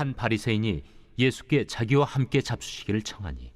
한 바리새인이 예수께 자기와 함께 잡수시기를 청하니,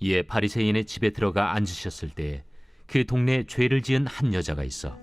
이에 바리새인의 집에 들어가 앉으셨을 때 그 동네에 죄를 지은 한 여자가 있어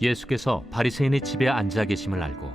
예수께서 바리새인의 집에 앉아 계심을 알고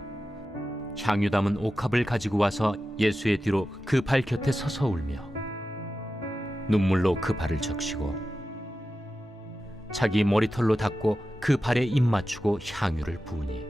향유 담은 옥합을 가지고 와서 예수의 뒤로 그 발 곁에 서서 울며 눈물로 그 발을 적시고 자기 머리털로 닦고 그 발에 입 맞추고 향유를 부으니,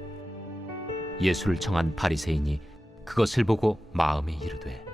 예수를 청한 바리새인이 그것을 보고 마음에 이르되,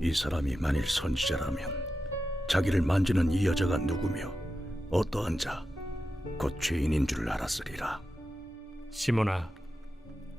이 사람이 만일 선지자라면 자기를 만지는 이 여자가 누구며 어떠한 자, 곧 죄인인 줄 알았으리라. 시몬아,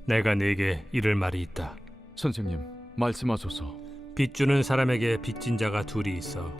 내가 네게 이를 말이 있다. 선생님, 말씀하소서. 빚 주는 사람에게 빚진 자가 둘이 있어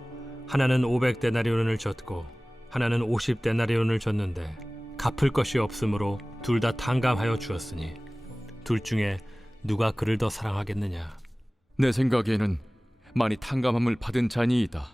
하나는 500데나리온을 줬고 하나는 50데나리온을 줬는데 갚을 것이 없으므로 둘 다 탕감하여 주었으니 둘 중에 누가 그를 더 사랑하겠느냐? 내 생각에는 많이 탕감함을 받은 자니이다.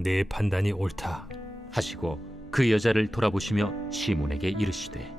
네 판단이 옳다. 하시고 그 여자를 돌아보시며 시몬에게 이르시되,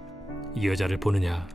이 여자를 보느냐?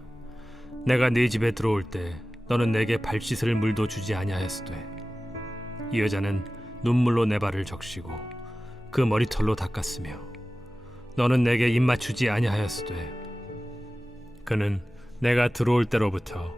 내가 네 집에 들어올 때 너는 내게 발 씻을 물도 주지 아니하였으되 이 여자는 눈물로 내 발을 적시고 그 머리털로 닦았으며 너는 내게 입 맞추지 아니하였으되 그는 내가 들어올 때로부터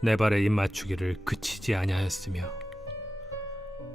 내 발에 입 맞추기를 그치지 아니하였으며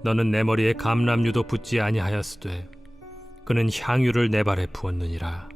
너는 내 머리에 감람유도 붓지 아니하였으되 그는 향유를 내 발에 부었느니라.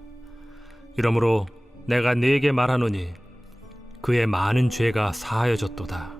이러므로 내가 네게 말하노니 그의 많은 죄가 사하여졌도다.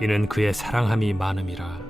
이는 그의 사랑함이 많음이라.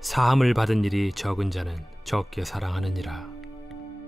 사함을 받은 일이 적은 자는 적게 사랑하느니라.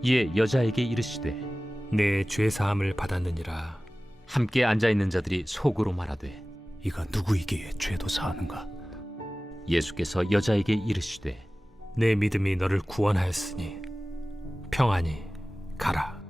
이에 여자에게 이르시되, 내 죄 사함을 받았느니라. 함께 앉아있는 자들이 속으로 말하되, 이가 누구이기에 죄도 사하는가? 예수께서 여자에게 이르시되, 내 믿음이 너를 구원하였으니 평안히 가라.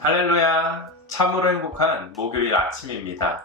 할렐루야, 참으로 행복한 목요일 아침입니다.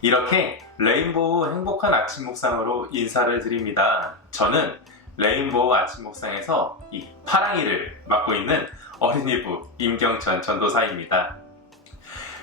이렇게 레인보우 행복한 아침 묵상으로 인사를 드립니다. 저는 레인보우 아침 묵상에서 이 파랑이를 맡고 있는 어린이부 임경천 전도사입니다.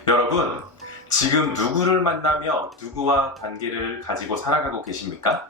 여러분, 지금 누구를 만나며 누구와 관계를 가지고 살아가고 계십니까?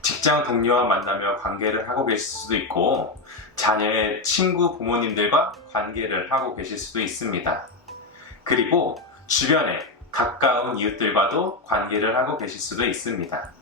직장 동료와 만나며 관계를 하고 계실 수도 있고, 자녀의 친구, 부모님들과 관계를 하고 계실 수도 있습니다. 그리고 주변에 가까운 이웃들과도 관계를 하고 계실 수도 있습니다.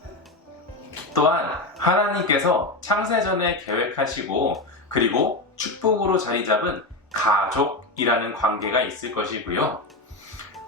또한 하나님께서 창세전에 계획하시고 그리고 축복으로 자리 잡은 가족이라는 관계가 있을 것이고요.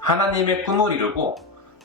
하나님의 꿈을 이루고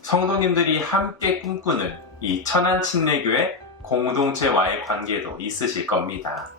성도님들이 함께 꿈꾸는 이 천안침례교회 공동체와의 관계도 있으실 겁니다.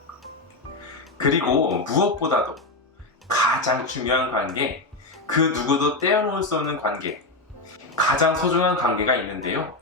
그리고 무엇보다도 가장 중요한 관계, 그 누구도 떼어놓을 수 없는 관계, 가장 소중한 관계가 있는데요.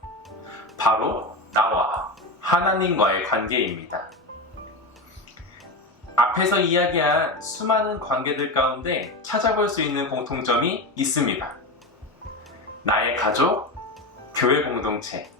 바로 나와 하나님과의 관계입니다. 앞에서 이야기한 수많은 관계들 가운데 찾아볼 수 있는 공통점이 있습니다. 나의 가족, 교회 공동체,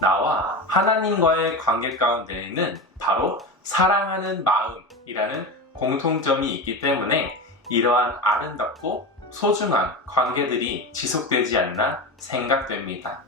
나와 하나님과의 관계 가운데에는 바로 사랑하는 마음이라는 공통점이 있기 때문에 이러한 아름답고 소중한 관계들이 지속되지 않나 생각됩니다.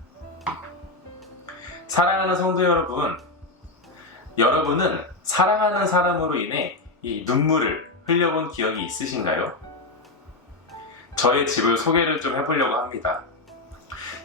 사랑하는 성도 여러분, 여러분은 사랑하는 사람으로 인해 이 눈물을 흘려본 기억이 있으신가요? 저의 집을 소개를 좀 해보려고 합니다.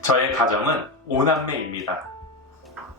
저의 가정은 5남매입니다.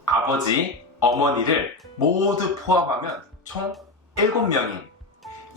아버지, 어머니를 모두 포함하면 총 7명인,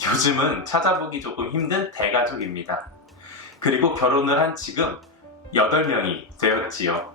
요즘은 찾아보기 조금 힘든 대가족입니다. 그리고 결혼을 한 지금 8명이 되었지요.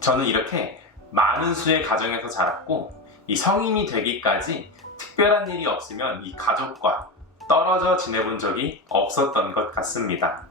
저는 이렇게 많은 수의 가정에서 자랐고, 이 성인이 되기까지 특별한 일이 없으면 이 가족과 떨어져 지내본 적이 없었던 것 같습니다.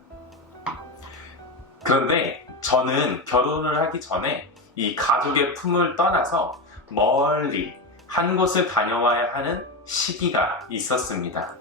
그런데 저는 결혼을 하기 전에 이 가족의 품을 떠나서 멀리 한 곳을 다녀와야 하는 시기가 있었습니다.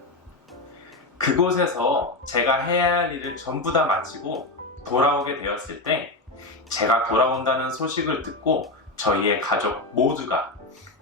그곳에서 제가 해야 할 일을 전부 다 마치고 돌아오게 되었을 때, 제가 돌아온다는 소식을 듣고 저희의 가족 모두가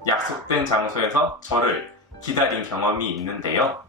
약속된 장소에서 저를 기다린 경험이 있는데요.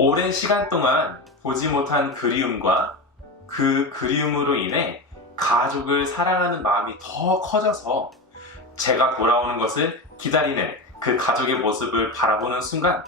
오랜 시간 동안 보지 못한 그리움과 그 그리움으로 인해 가족을 사랑하는 마음이 더 커져서 제가 돌아오는 것을 기다리는 그 가족의 모습을 바라보는 순간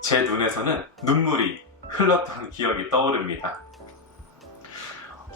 제 눈에서는 눈물이 흘렀던 기억이 떠오릅니다.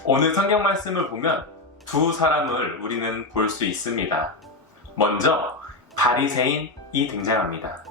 오늘 성경 말씀을 보면 두 사람을 우리는 볼 수 있습니다. 먼저 바리새인이 등장합니다.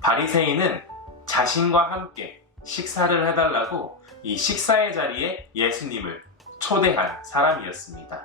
바리새인은 자신과 함께 식사를 해달라고 이 식사의 자리에 예수님을 초대한 사람이었습니다.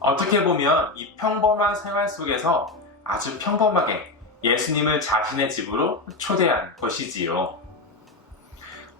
어떻게 보면 이 평범한 생활 속에서 아주 평범하게 예수님을 자신의 집으로 초대한 것이지요.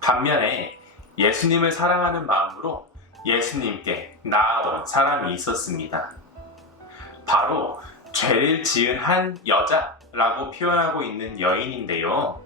반면에 예수님을 사랑하는 마음으로 예수님께 나아온 사람이 있었습니다. 바로 죄를 지은 한 여자라고 표현하고 있는 여인인데요.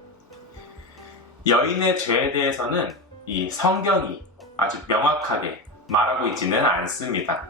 여인의 죄에 대해서는 이 성경이 아주 명확하게 말하고 있지는 않습니다.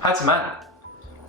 하지만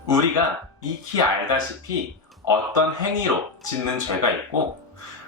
우리가 익히 알다시피 어떤 행위로 짓는 죄가 있고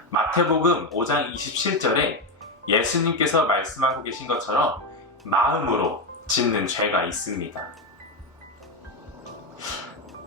마태복음 5장 27절에 예수님께서 말씀하고 계신 것처럼 마음으로 짓는 죄가 있습니다.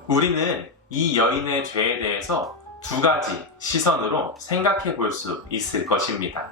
우리는 이 여인의 죄에 대해서 두 가지 시선으로 생각해 볼 수 있을 것입니다.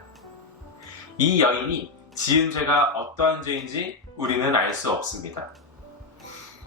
이 여인이 지은 죄가 어떠한 죄인지 우리는 알 수 없습니다.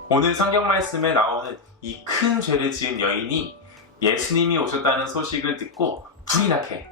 오늘 성경 말씀에 나오는 이 큰 죄를 지은 여인이 예수님이 오셨다는 소식을 듣고 불이 나게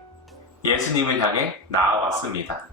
예수님을 향해 나아왔습니다.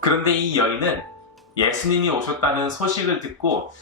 그런데 이 여인은 예수님이 오셨다는 소식을 듣고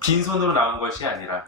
빈손으로 나온 것이 아니라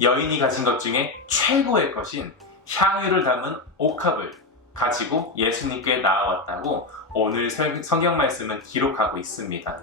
여인이 가진 것 중에 최고의 것인 향유를 담은 옥합을 가지고 예수님께 나아왔다고 오늘 성경 말씀은 기록하고 있습니다.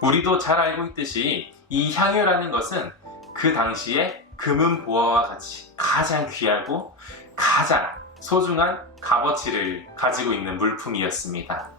우리도 잘 알고 있듯이 이 향유라는 것은 그 당시에 금은 보화와 같이 가장 귀하고 가장 소중한 값어치를 가지고 있는 물품이었습니다.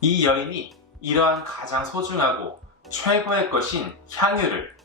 이 여인이 이러한 가장 소중하고 최고의 것인 향유를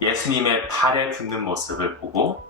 예수님의 발에 붓는 모습을 보고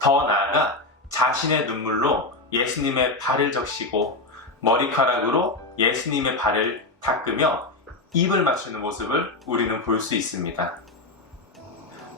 더 나아가 자신의 눈물로 예수님의 발을 적시고 머리카락으로 예수님의 발을 닦으며 입을 맞추는 모습을 우리는 볼 수 있습니다.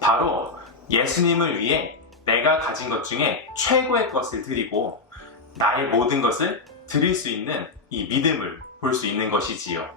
바로 예수님을 위해 내가 가진 것 중에 최고의 것을 드리고 나의 모든 것을 드릴 수 있는 이 믿음을 볼 수 있는 것이지요.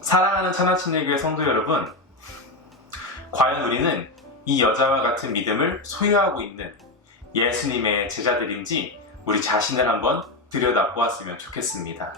사랑하는 천하친일교회 성도 여러분, 과연 우리는 이 여자와 같은 믿음을 소유하고 있는 예수님의 제자들인지 우리 자신을 한번 들여다보았으면 좋겠습니다.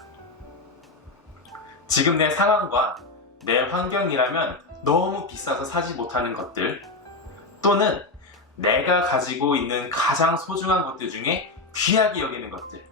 지금 내 상황과 내 환경이라면 너무 비싸서 사지 못하는 것들, 또는 내가 가지고 있는 가장 소중한 것들 중에 귀하게 여기는 것들,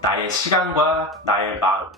나의 시간과 나의 마음,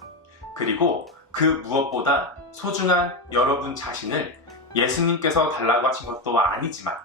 그리고 그 무엇보다 소중한 여러분 자신을 예수님께서 달라고 하신 것도 아니지만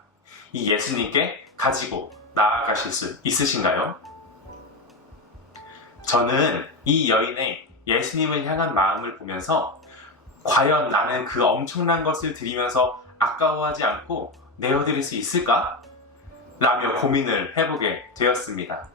이 예수님께 가지고 나아가실 수 있으신가요? 저는 이 여인의 예수님을 향한 마음을 보면서 과연 나는 그 엄청난 것을 드리면서 아까워하지 않고 내어드릴 수 있을까? 라며 고민을 해보게 되었습니다.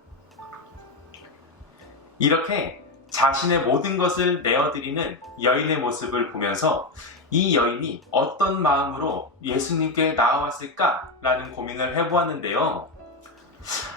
이렇게 자신의 모든 것을 내어드리는 여인의 모습을 보면서 이 여인이 어떤 마음으로 예수님께 나아왔을까? 라는 고민을 해보았는데요.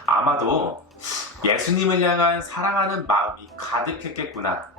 아마도 예수님을 향한 사랑하는 마음이 가득했겠구나.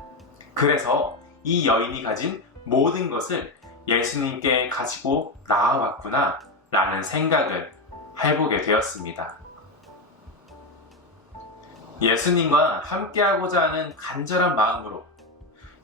그래서 이 여인이 가진 모든 것을 예수님께 가지고 나아왔구나 라는 생각을 해보게 되었습니다. 예수님과 함께하고자 하는 간절한 마음으로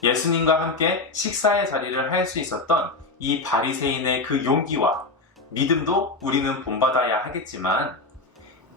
예수님과 함께 식사의 자리를 할 수 있었던 이 바리새인의 그 용기와 믿음도 우리는 본받아야 하겠지만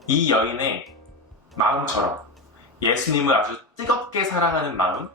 이 여인의 마음처럼 예수님을 아주 뜨겁게 사랑하는 마음,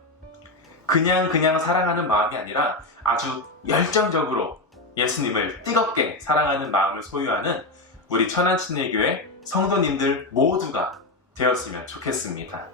그냥 사랑하는 마음이 아니라 아주 열정적으로 예수님을 뜨겁게 사랑하는 마음을 소유하는 우리 천안친례교회 성도님들 모두가 되었으면 좋겠습니다.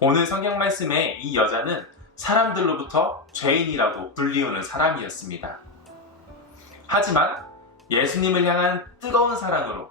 오늘 성경 말씀에 이 여자는 사람들로부터 죄인이라고 불리우는 사람이었습니다. 하지만 예수님을 향한 뜨거운 사랑으로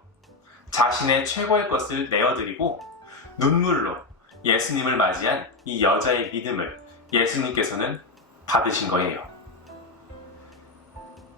자신의 최고의 것을 내어드리고 눈물로 예수님을 맞이한 이 여자의 믿음을 예수님께서는 받으신 거예요.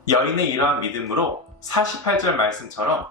여인의 이러한 믿음으로 48절 말씀처럼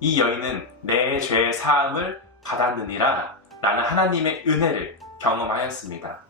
이 여인은 내 죄의 사함을 받았느니라 라는 하나님의 은혜를 경험하였습니다.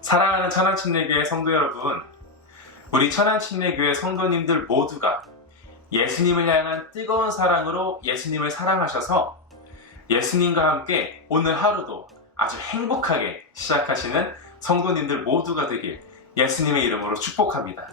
사랑하는 천안침례교회 성도 여러분, 우리 천안침례교회 성도님들 모두가 예수님을 향한 뜨거운 사랑으로 예수님을 사랑하셔서 예수님과 함께 오늘 하루도 아주 행복하게 시작하시는 성도님들 모두가 되길 예수님의 이름으로 축복합니다.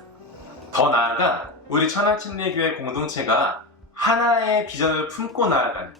더 나아가 우리 천안침례교회 공동체가 하나의 비전을 품고 나아가는,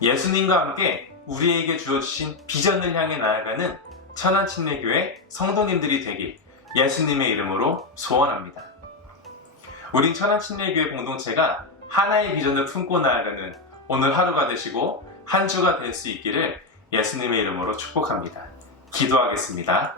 예수님과 함께 우리에게 주어주신 비전을 향해 나아가는 천안침례교회 성도님들이 되길 예수님의 이름으로 소원합니다. 우린 천안침례교회 공동체가 하나의 비전을 품고 나아가는 오늘 하루가 되시고 한 주가 될 수 있기를 예수님의 이름으로 축복합니다. 기도하겠습니다.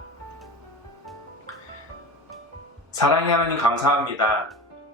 사랑의 하나님 감사합니다.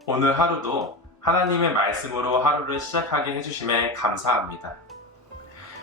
오늘 하루도 하나님의 말씀으로 하루를 시작하게 해주심에 감사합니다.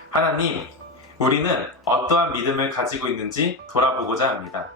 하나님, 우리는 어떠한 믿음을 가지고 있는지 돌아보고자 합니다.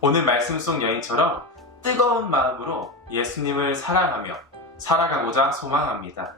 오늘 말씀 속 여인처럼 뜨거운 마음으로 예수님을 사랑하며 살아가고자 소망합니다.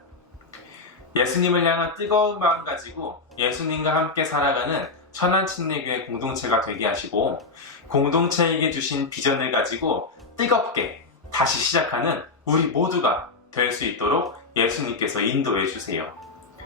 예수님을 향한 뜨거운 마음 가지고 예수님과 함께 살아가는 천안침례교회 공동체가 되게 하시고, 공동체에게 주신 비전을 가지고 뜨겁게 다시 시작하는 우리 모두가 될 수 있도록 예수님께서 인도해 주세요.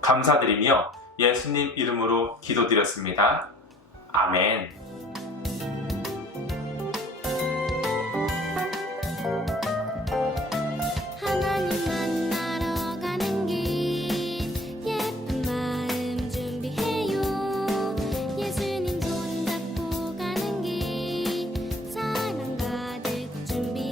감사드리며 예수님 이름으로 기도드렸습니다. 아멘.